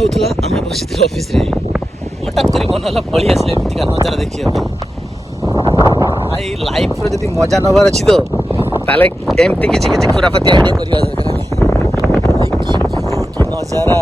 होता आम बसी ऑफिस रे हठात कर मन है पलि आसे एमती नजारा देखिए भाई लाइफ रो जदी मजा नबार अच्छी तो ताले एमती किछि किछि खुराफाती आइडिया करबा दरकार भाई की नजारा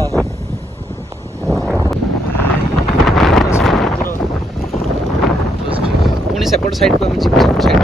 पुणी सेपट साइड को हम सेपट साइड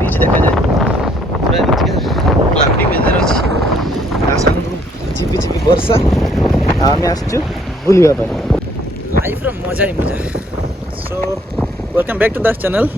बीच देखा जाए पूरा एमती क्लाउडी वेदर अच्छी झिपी झिपी वर्षा आम आसचु बुलिया लाइफ रो मजा ही मजा so welcome back to the channel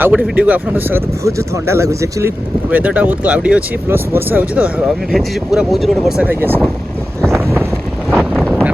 आउ गोटे वीडियो को आप स्वागत बहुत ठंडा लगुच एक्चुअली वेदरटा बहुत क्लाउडी अच्छी प्लस वर्षा हो तो आम भेजी पूरा बहुत जोर वर्षा खाई आस आम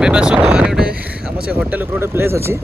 बस गाँव गोटे आम से होटेल गोटे प्लेस अच्छी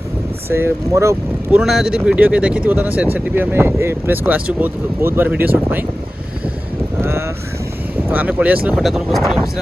से मोर पुराना जब वीडियो के देखी तो से भी आम ए प्लेस को आसचु बहुत बार वीडियो शूट पाई तो आम पलि आस हठात बस ऑफिस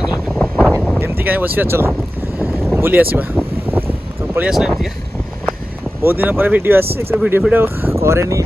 एमती कहीं बस चल बुली आसवा तो पलि आस एमती बहुत दिन पर वीडियो आसी वीडियो करे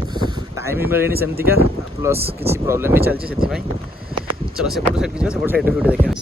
टाइम ही मिले सेमतिका प्लस किसी प्रॉब्लम भी चलती से चलो सेपट साइड की सेपट साइड वीडियो देखा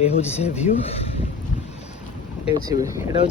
ये हूँ से व्यू यहाँ हूँ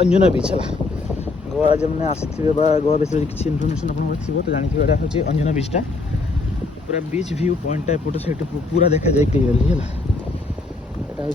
अंजुना बीच है गोवा जब मैंने आसी गोवा विषय किसी इनफर्मेशन आप तो जानते हैं हूँ अंजुना बीचटा पूरा बीच व्यू पॉइंट एपट साइड पूरा देखा जाए क्लियरली है यहाँ हूँ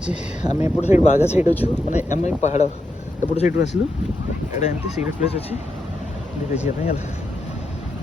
आम एपट साइड बागा साइड अच्छु मैंने आम पहाड़ एपट साइड आसलु एटा एमती सिक्रेट प्लेस अच्छी देखिए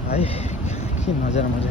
भाई कि मजा मजा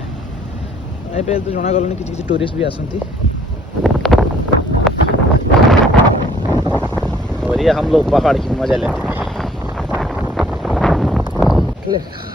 ए तो जना गलनी किसी टूरिस्ट भी आसती और ये हम लोग पहाड़ की मजा लेते हैं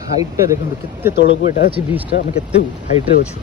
हाइटा देखो केते तौक यहाँ अच्छी बीचटा आम के हाइट्रे अच्छु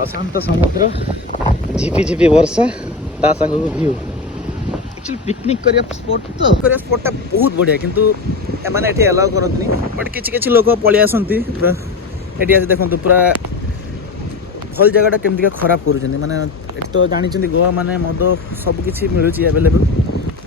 अशांत समुद्र झिपी झिपी वर्षा ता संग व्यू एक्चुअली पिकनिक करिया स्पॉट तो करिया स्पॉटटा बहुत बढ़िया किंतु एमाने एठी अलाउ करतनी बट किछि किछि लोक पळि आसंती एठी आसे देखंतु पूरा भल जगहटा केमतिका खराब करूछन्ती माने एठी तो जानिछन्ती गोवा माने मद सब किछि मिलुछि अवेलेबल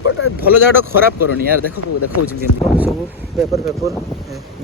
बट भल जगहटा खराब करनी यार देखो देखौछि केमति सब पेपर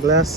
ग्लास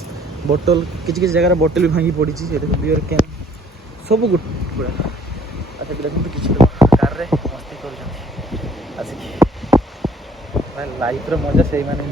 बोतल किछि किछि जगह बोतल भी भांगी पड़िछि ये देखो बियर कैन सब गुड पूरा अच्छा देखंतु किछि लोक कार रे मस्ती करूछन्ती आसिकी लाइफ मजा से मैंने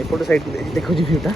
एपट साइड देखो भ्यूटा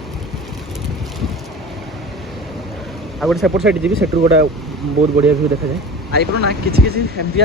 आ गए सेपट साइड जी सेठू गोटे बहुत बढ़िया व्यू देखा जाए आईपर ना किसी एमती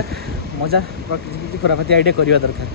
मजा किसी खुराफाती आइडिया करवा दरकार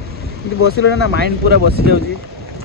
कि बसिले ना माइंड पूरा बसी जाऊँगी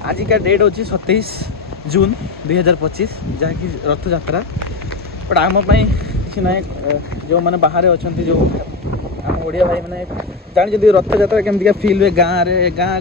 आजिका डेट हूँ 27 जून 2025 जहाँकि रथ यात्रा बट आम कि ना जो मैंने बाहर अच्छा जो आम ओडिया भाई मैंने जानी जब रथ यात्रा केमती फिल हुए गाँव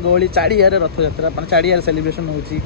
गहली चारिया रथ यात्रा मैं चारिया सेलिब्रेशन होची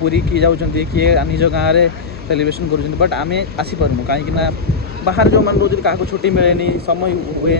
पूरी किए जाऊँगी किए निज गाँव में सेलिब्रेशन कर बट आम आसीपारूँ कहीं बाहर जो मैंने रोज क्या छुट्टी मिले समय हुए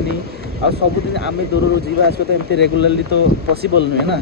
आ सबुदिन आम दूर जावा आस तो एमती रेगुलाली तो पॉसिबल नुहे ना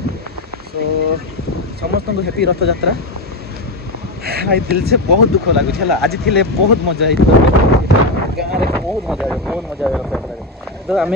सो समस्त हैप्पी रथ यात्रा भाई दिल से बहुत दुख लगुच है आज थे बहुत मजा गाँव में बहुत मजा रथ यात्रा तो आम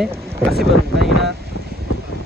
आसीपारूँ कहीं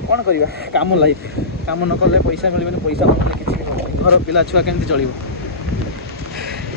कौन करवा काम लाइफ काम न कले पैसा मिले पैसा न कले किसी घर पिला छुआ केमती चलो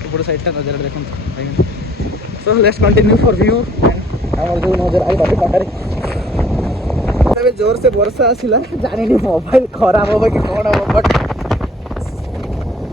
एपट साइडटा नजर देखो so let's continue for view आम जो नजर आई बाटे पाटे जोर से वर्षा आसला जानी मोबाइल खराब हम कि कौन हम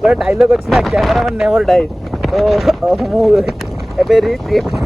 बट डायलॉग अच्छी ना कैमरामैन नेवर डाई तो मुझे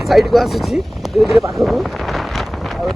साइड को आसूसी धीरे धीरे पाखक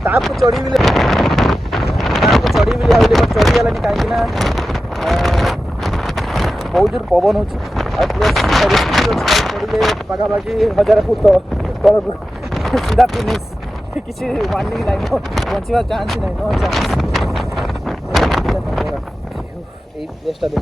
ताप चढ़ी भी चढ़ीगलानी कहीं बहुत जोर पवन हो पड़े पाखापाखि 1000 फुट तल सीधा फिनिश किसी वार्निंग ना बचा चान्स ना नो चान्स प्लेसटा देख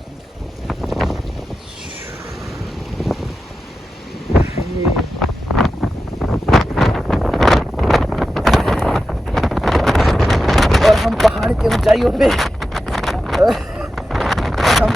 और हम पहाड़ के ऊंचाइयों पे हम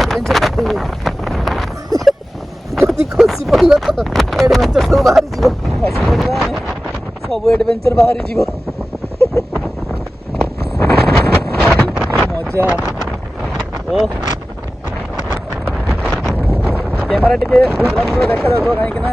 एडवेंचर करते हुए যদি ଖସି ପଡ଼ିବ ତ ଏଡ଼ଭେଞ୍ଚର ସବୁ ବାହାରି ଯିବ ଖସି ପଡ଼ିବା ଆମେ ସବୁ ଏଡ଼ଭେଞ୍ଚର ବାହାରି ଯିବ ମଜା ଓ କ୍ୟାମେରା ଟିକେ ଦେଖାଯାଉଥିବ କାହିଁକି ନା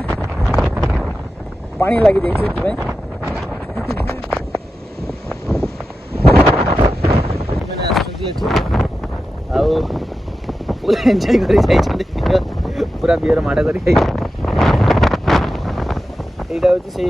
पानी लगी जाइए से पूरा एंजॉय कर पूरा बियर माड़ कर यहाँ हूँ से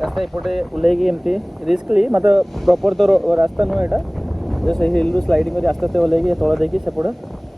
रास्ता एपटे ओह्लैक एमती रिस्कली मतलब प्रॉपर तो रास्ता नुह यहाँ जो से हिल रु स्लाइडिंग कर आस्ते आस्ते ओह्लैक तल देखिए सेपटे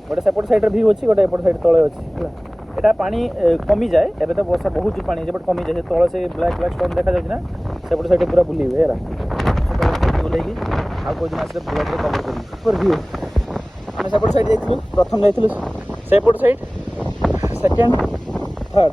गोटे सेपट साइड व्यू अच्छी गोटे एपट साइड तले अच्छी है यहाँ पानी कमी जाए एवं तो वर्षा बहुत जोर पानी बट कमी जाए तल से ब्लैक ब्लैक स्टोन देखा जाए ना सेपट साइड पूरा बुलेबे है ओह्लैक आउ दिन आसे ब्लॉग कवर कर व्यू आम सेपट साइड जाइलु प्रथम जाइलु सेपट साइड सेकेंड थर्ड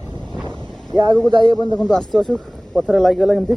या आगू को जाइए देखो आसते आसु पथर लगिगला एमती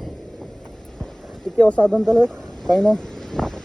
टी असावधान चलो कहीं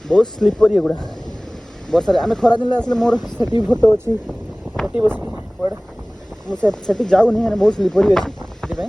बहुत स्लीपर एगुड़ा वर्षा आम खरा दिन आसले मोर से फोटो अच्छी से बस मुझे जाऊनी बहुत स्लीपरी अच्छी से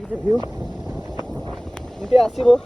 किसी व्यू एमती आसो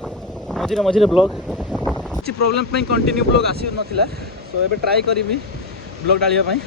मझे मझे ब्लॉग किसी प्रोब्लेम कंटिन्यू ब्लॉग आस ना सो ए ट्राए करी ब्लॉग डालवाई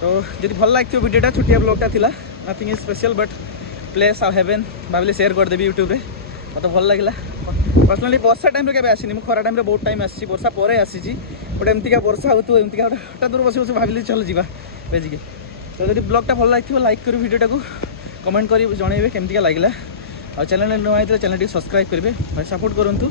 सो जी भल लगे वीडियोटा छोटिया ब्लॉगटा थी nothing is special but place a heaven भाविले शेयर करदेवी यूट्यूब रे मतलब भल लगे पर्सनाली वर्षा टाइम के आसनी मुझे खरा टाइम बहुत टाइम आसी वर्षा पर आसी बट एमतीका वर्षा हो एमतीका हठात दूर बस बस भाविली चल जा बेजिके तो जब ब्लॉगटा भल लगे लाइक कर वीडियोटा को कमेंट कर जनइबे केमतीका लगे और चैनल नुआ चैनल टी सब्सक्राइब करेंगे भाई सपोर्ट करूँ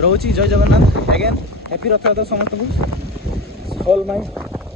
रोची जय जगन्नाथ अगेन हैप्पी रथयात्रा समस्त को ऑल माय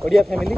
ओडिया फैमिली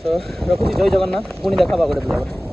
सो रखुची जय जगन्नाथ पुणी देखा गोटे ब्लॉग।